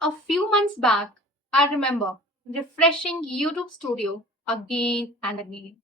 A few months back, I remember refreshing YouTube Studio again and again.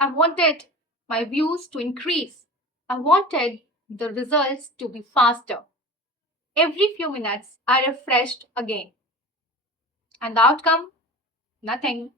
I wanted my views to increase. I wanted the results to be faster. Every few minutes, I refreshed again. And the outcome? Nothing.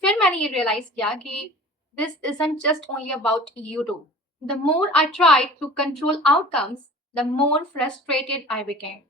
फिर मैंने ये realize किया कि this isn't just only about YouTube. The more I tried to control outcomes, the more frustrated I became.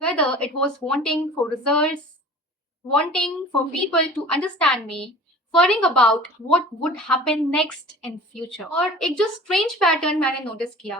Whether it was wanting for results, wanting for people to understand me, worrying about what would happen next in future. और एक जो strange pattern मैंने notice किया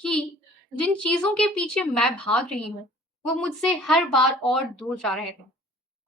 कि जिन चीजों के पीछे मैं भाग रही हूँ वो मुझसे हर बार और दूर जा रहे थे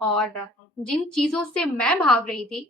और जिन चीजों से मैं भाग रही थी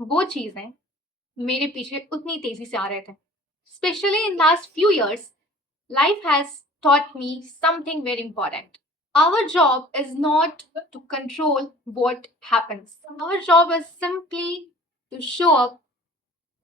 वो चीजें मेरे पीछे उतनी तेजी से आ रहे थे. Especially in last few years, life has taught me something very important. Our job is not to control what happens. Our job is simply to show up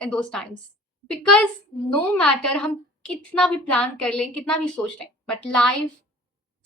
in those times. Because no matter हम कितना भी plan कर लें, कितना भी सोच लें, but life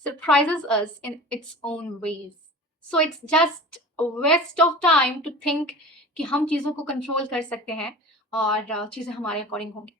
surprises us in its own ways. So it's just a waste of time to think कि हम चीज़ों को कंट्रोल कर सकते हैं और चीज़ें हमारे अकॉर्डिंग होंगी.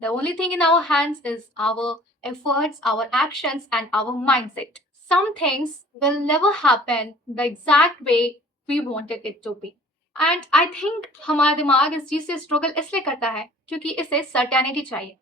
The only thing in our hands is our efforts, our actions, and our mindset. Some things will never happen the exact way we wanted it to be. And I think हमारा दिमाग इस चीज से struggle इसलिए करता है क्योंकि इसे सर्टेनिटी चाहिए.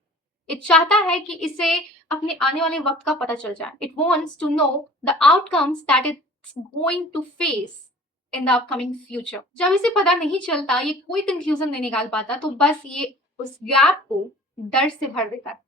ये चाहता है कि इसे अपने आने वाले वक्त का पता चल जाए. It wants to know the outcomes that it's going to face in the upcoming future. जब इसे पता नहीं चलता, ये कोई कंक्लूजन नहीं निकाल पाता, तो बस ये उस गैप को डर से भर देता है.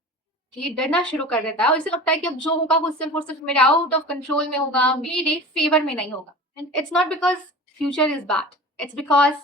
ये डरना शुरू कर देता है और इसे लगता है कि अब जो होगा वो सिर्फ और सिर्फ मेरे आउट ऑफ कंट्रोल में होगा, मेरे फेवर में नहीं होगा. And it's not because future is bad, it's because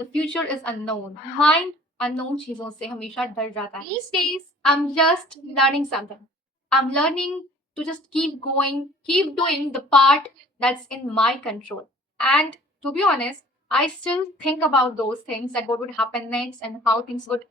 the future is unknown. Mind unknown चीजों से हमेशा डर जाता है. These days I'm just learning something. I'm learning to just keep going, keep doing the part that's in my control. And to be honest, I still think about those things, that what would happen next and how things would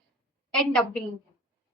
end up being.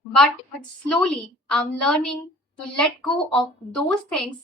But slowly I'm learning to let go of those things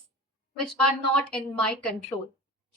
which are not in my control.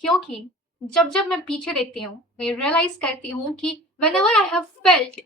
क्योंकि जब जब मैं पीछे देखती हूँ मैं realise करती हूँ कि whenever I have felt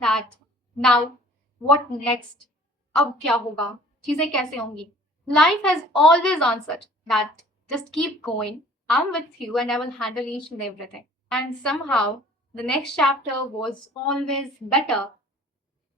that now what next, अब क्या होगा, चीजें कैसे होंगी, life has always answered that just keep going, I'm with you and I will handle each and everything. And somehow the next chapter was always better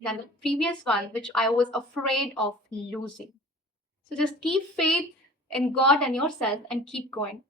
than the previous one, which I was afraid of losing. So just keep faith in God and yourself and keep going.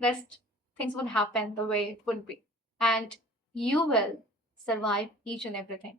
Rest, things will happen the way it would be. And you will survive each and everything.